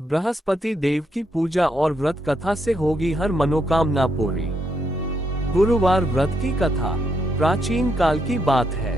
बृहस्पति देव की पूजा और व्रत कथा से होगी हर मनोकामना पूरी। गुरुवार व्रत की कथा प्राचीन काल की बात है।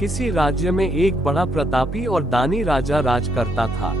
किसी राज्य में एक बड़ा प्रतापी और दानी राजा राज करता था।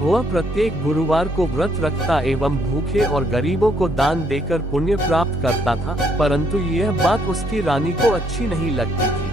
वह प्रत्येक गुरुवार को व्रत रखता एवं भूखे और गरीबों को दान देकर पुण्य प्राप्त करता था, परंतु यह बात उसकी रानी को अच्छी नहीं लगती थी।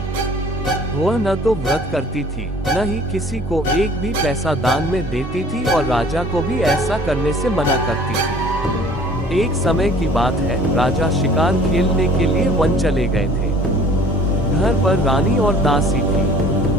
वह न तो व्रत करती थी, न ही किसी को एक भी पैसा दान में देती थी और राजा को भी ऐसा करने से मना करती थी। एक समय की बात है, राजा शिकार खेलने के लिए वन चले गए थे। घर पर रानी और दासी थी।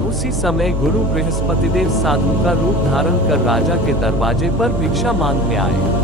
उसी समय गुरु बृहस्पतिदेव साधु का रूप धारण कर राजा के दरवाजे पर भिक्षा मांगने आए।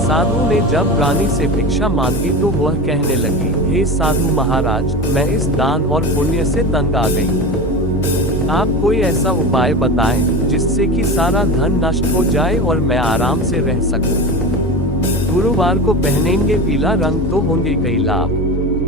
साधु ने जब रानी से भिक्षा मांगी तो वह कहने लगी, हे साधु महाराज, मैं इस दान और पुण्य से तंग आ गई। आप कोई ऐसा उपाय बताएं जिससे कि सारा धन नष्ट हो जाए और मैं आराम से रह सकूं। गुरुवार को पहनेंगे पीला रंग तो होंगे कई लाभ।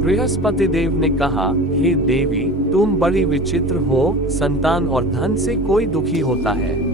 बृहस्पति देव ने कहा, हे देवी, तुम बड़ी विचित्र हो। संतान और धन से कोई दुखी होता है।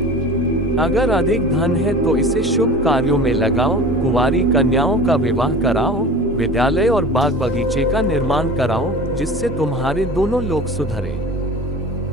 अगर अधिक धन है तो इसे शुभ कार्यों में लगाओ, कुंवारी कन्याओं का विवाह कराओ, विद्यालय और बाग बगीचे का निर्माण कराओ, जिससे तुम्हारे दोनों लोग सुधरे।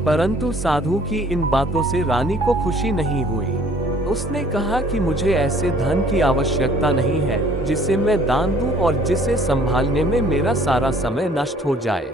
परंतु साधु की इन बातों से रानी को खुशी नहीं हुई। उसने कहा कि मुझे ऐसे धन की आवश्यकता नहीं है जिसे मैं दान दूं और जिसे संभालने में मेरा सारा समय नष्ट हो जाए।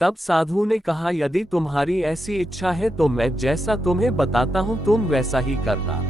तब साधु ने कहा, यदि तुम्हारी ऐसी इच्छा है तो मैं जैसा तुम्हें बताता हूँ तुम वैसा ही करना।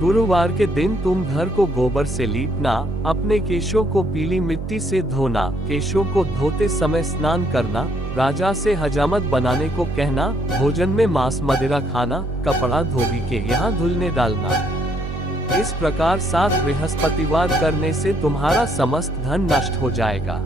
गुरुवार के दिन तुम घर को गोबर से लीपना, अपने केशों को पीली मिट्टी से धोना, केशों को धोते समय स्नान करना, राजा से हजामत बनाने को कहना, भोजन में मांस मदिरा खाना, कपड़ा धोबी के यहाँ धुलने डालना। इस प्रकार 7 बृहस्पतिवार करने से तुम्हारा समस्त धन नष्ट हो जाएगा।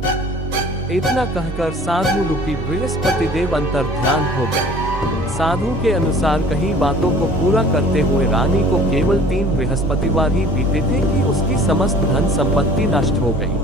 इतना कहकर साधु रूपी बृहस्पति देव अंतर्ध्यान हो गए। साधु के अनुसार कई बातों को पूरा करते हुए रानी को केवल 3 बृहस्पतिवार ही बीते थे कि उसकी समस्त धन संपत्ति नष्ट हो गई।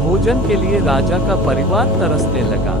भोजन के लिए राजा का परिवार तरसने लगा।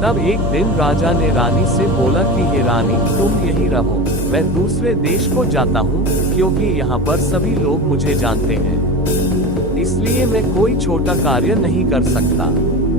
तब एक दिन राजा ने रानी से बोला कि हे रानी, तुम यहीं रहो, मैं दूसरे देश को जाता हूँ, क्योंकि यहाँ पर सभी लोग मुझे जानते हैं, इसलिए मैं कोई छोटा कार्य नहीं कर सकता।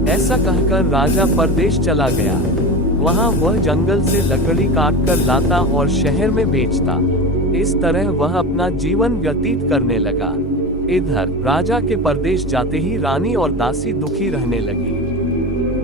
ऐसा कहकर राजा परदेश चला गया। वहाँ वह जंगल से लकड़ी काट कर लाता और शहर में बेचता। इस तरह वह अपना जीवन व्यतीत करने लगा। इधर राजा के परदेश जाते ही रानी और दासी दुखी रहने लगी।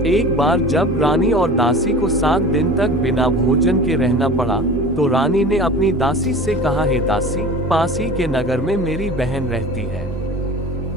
एक बार जब रानी और दासी को 7 दिन तक बिना भोजन के रहना पड़ा तो रानी ने अपनी दासी से कहा, हे दासी, पास ही के नगर में मेरी बहन रहती है।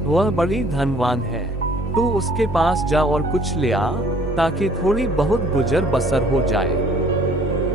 वह बड़ी धनवान है, तू उसके पास जा और कुछ ले आ, ताकि थोड़ी बहुत गुजर बसर हो जाए।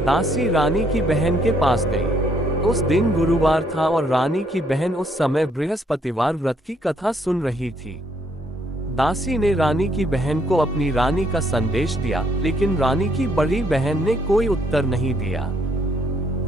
दासी रानी की बहन के पास गई। उस दिन गुरुवार था और रानी की बहन उस समय बृहस्पतिवार व्रत की कथा सुन रही थी। दासी ने रानी की बहन को अपनी रानी का संदेश दिया, लेकिन रानी की बड़ी बहन ने कोई उत्तर नहीं दिया।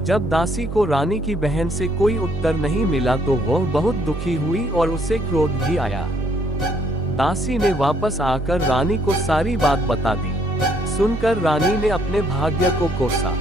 जब दासी को रानी की बहन से कोई उत्तर नहीं मिला तो वह बहुत दुखी हुई और उसे क्रोध भी आया। दासी ने वापस आकर रानी को सारी बात बता दी। सुनकर रानी ने अपने भाग्य को कोसा।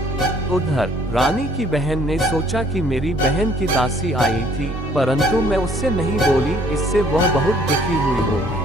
उधर रानी की बहन ने सोचा कि मेरी बहन की दासी आई थी, परंतु मैं उससे नहीं बोली, इससे वह बहुत दुखी हुई होगी।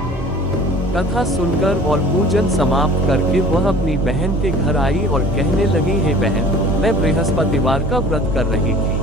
कथा सुनकर और पूजन समाप्त करके वह अपनी बहन के घर आई और कहने लगी, हे बहन, मैं बृहस्पतिवार का व्रत कर रही थी।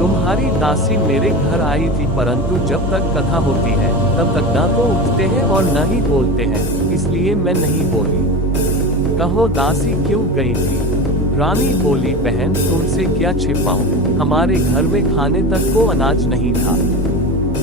तुम्हारी दासी मेरे घर आई थी, परंतु जब तक कथा होती है तब तक ना तो उठते हैं और न ही बोलते हैं, इसलिए मैं नहीं बोली। कहो दासी क्यों गई थी? रानी बोली, बहन, तुमसे क्या छिपाऊं, हमारे घर में खाने तक को अनाज नहीं था।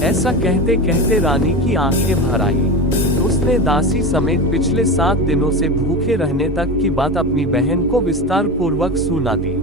ऐसा कहते कहते रानी की आंखें भर आई। उसने दासी समेत पिछले 7 दिनों से भूखे रहने तक की बात अपनी बहन को विस्तार पूर्वक सुना दी।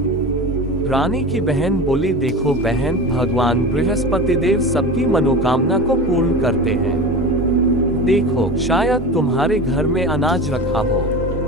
रानी की बहन बोली, देखो बहन, भगवान बृहस्पति देव सबकी मनोकामना को पूर्ण करते हैं। देखो, शायद तुम्हारे घर में अनाज रखा हो।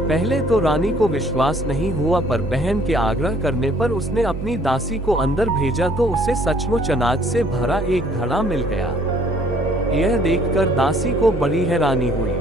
पहले तो रानी को विश्वास नहीं हुआ, पर बहन के आग्रह करने पर उसने अपनी दासी को अंदर भेजा तो उसे सचमुच अनाज से भरा एक घड़ा मिल गया। यह देखकर दासी को बड़ी हैरानी हुई।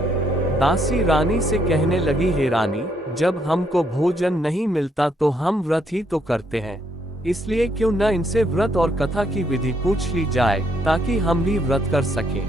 दासी रानी से कहने लगी, हे रानी, जब हमको भोजन नहीं मिलता तो हम व्रत ही तो करते हैं, इसलिए क्यों न इनसे व्रत और कथा की विधि पूछ ली जाए, ताकि हम भी व्रत कर सकें।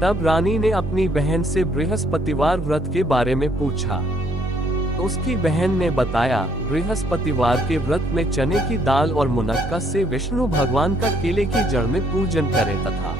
तब रानी ने अपनी बहन से बृहस्पतिवार व्रत के बारे में पूछा। उसकी बहन ने बताया, बृहस्पतिवार के व्रत में चने की दाल और मुनक्का से विष्णु भगवान का केले की जड़ में पूजन करें तथा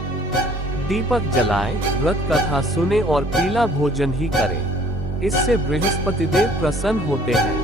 दीपक जलाएं, व्रत कथा सुने और पीला भोजन ही करें। इससे बृहस्पति देव प्रसन्न होते हैं।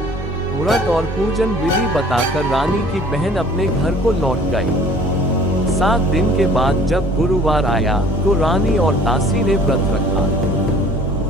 व्रत और पूजन विधि बताकर रानी की बहन अपने घर को लौट गई। 7 दिन के बाद जब गुरुवार आया तो रानी और दासी ने व्रत रखा।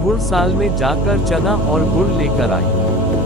गुड़साल में जाकर चना और गुड़ लेकर आई,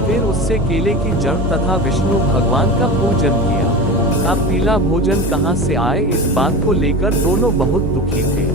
फिर उससे केले की जड़ तथा विष्णु भगवान का पूजन किया। अब पीला भोजन कहाँ से आए, इस बात को लेकर दोनों बहुत दुखी थे।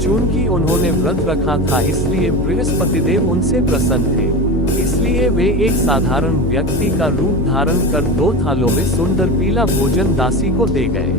चूंकि उन्होंने व्रत रखा था, इसलिए बृहस्पति देव उनसे प्रसन्न थे। इसलिए वे एक साधारण व्यक्ति का रूप धारण कर 2 थालों में सुंदर पीला भोजन दासी को दे गए।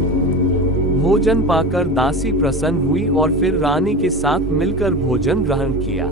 भोजन पाकर दासी प्रसन्न हुई और फिर रानी के साथ मिलकर भोजन ग्रहण किया।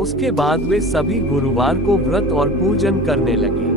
उसके बाद वे सभी गुरुवार को व्रत और पूजन करने लगी।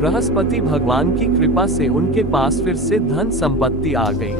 बृहस्पति भगवान की कृपा से उनके पास फिर से धन संपत्ति आ गई,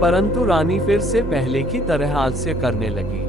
परंतु रानी फिर से पहले की तरह आलस्य करने लगी।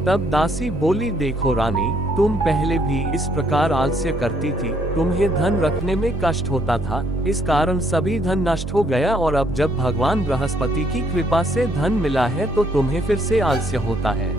तब दासी बोली, देखो रानी, तुम पहले भी इस प्रकार आलस्य करती थी। तुम्हें धन रखने में कष्ट होता था, इस कारण सभी धन नष्ट हो गया, और अब जब भगवान बृहस्पति की कृपा से धन मिला है तो तुम्हें फिर से आलस्य होता है।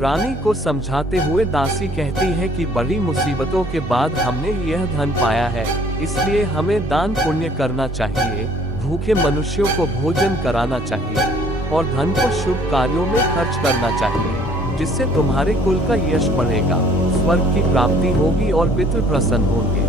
रानी को समझाते हुए दासी कहती है कि बड़ी मुसीबतों के बाद हमने यह धन पाया है, इसलिए हमें दान पुण्य करना चाहिए, भूखे मनुष्यों को भोजन कराना चाहिए और धन को शुभ कार्यों में खर्च करना चाहिए, जिससे तुम्हारे कुल का यश बढ़ेगा, स्वर्ग की प्राप्ति होगी और पितृ प्रसन्न होंगे।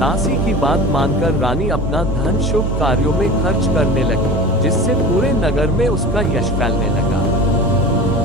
दासी की बात मानकर रानी अपना धन शुभ कार्यों में खर्च करने लगी, जिससे पूरे नगर में उसका यश फैलने लगा।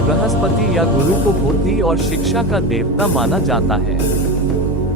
बृहस्पति या गुरु को बुद्धि और शिक्षा का देवता माना जाता है।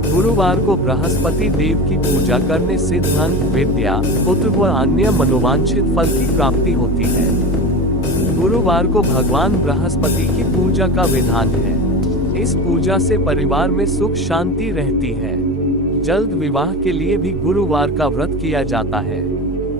गुरुवार को बृहस्पति देव की पूजा करने से धन, विद्या, पुत्र व अन्य मनोवांछित फल की प्राप्ति होती है। गुरुवार को भगवान बृहस्पति की पूजा का विधान है। इस पूजा से परिवार में सुख शांति रहती है। जल्द विवाह के लिए भी गुरुवार का व्रत किया जाता है।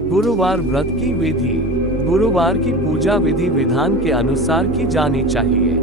गुरुवार व्रत की विधि। गुरुवार की पूजा विधि विधान के अनुसार की जानी चाहिए।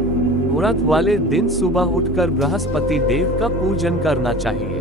व्रत वाले दिन सुबह उठकर बृहस्पति देव का पूजन करना चाहिए।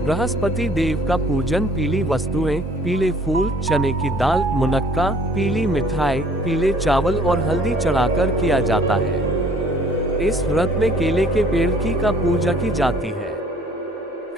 बृहस्पति देव का पूजन पीली वस्तुएं, पीले फूल, चने की दाल, मुनक्का, पीली मिठाई, पीले चावल और हल्दी चढ़ाकर किया जाता है। इस व्रत में केले के पेड़ की का पूजा की जाती है।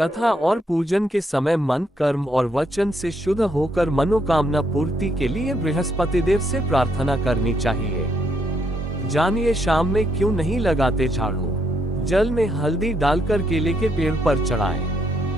कथा और पूजन के समय मन, कर्म और वचन से शुद्ध होकर मनोकामना पूर्ति के लिए बृहस्पति देव से प्रार्थना करनी चाहिए। जानिए शाम में क्यों नहीं लगाते झाड़ू। जल में हल्दी डालकर केले के पेड़ पर चढ़ाएं।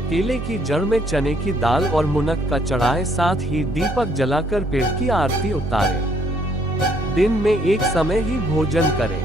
केले की जड़ में चने की दाल और मुनक्का चढ़ाएं, साथ ही दीपक जलाकर पेड़ की आरती उतारें। दिन में एक समय ही भोजन करें।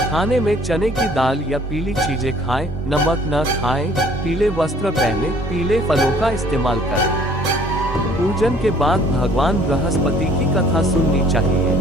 खाने में चने की दाल या पीली चीजें खाएं, नमक न खाएं, पीले वस्त्र पहने, पीले फलों का इस्तेमाल करें। पूजन के बाद भगवान बृहस्पति की कथा सुननी चाहिए।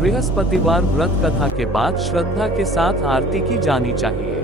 बृहस्पतिवार व्रत कथा के बाद श्रद्धा के साथ आरती की जानी चाहिए।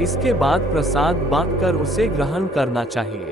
इसके बाद प्रसाद बांटकर उसे ग्रहण करना चाहिए।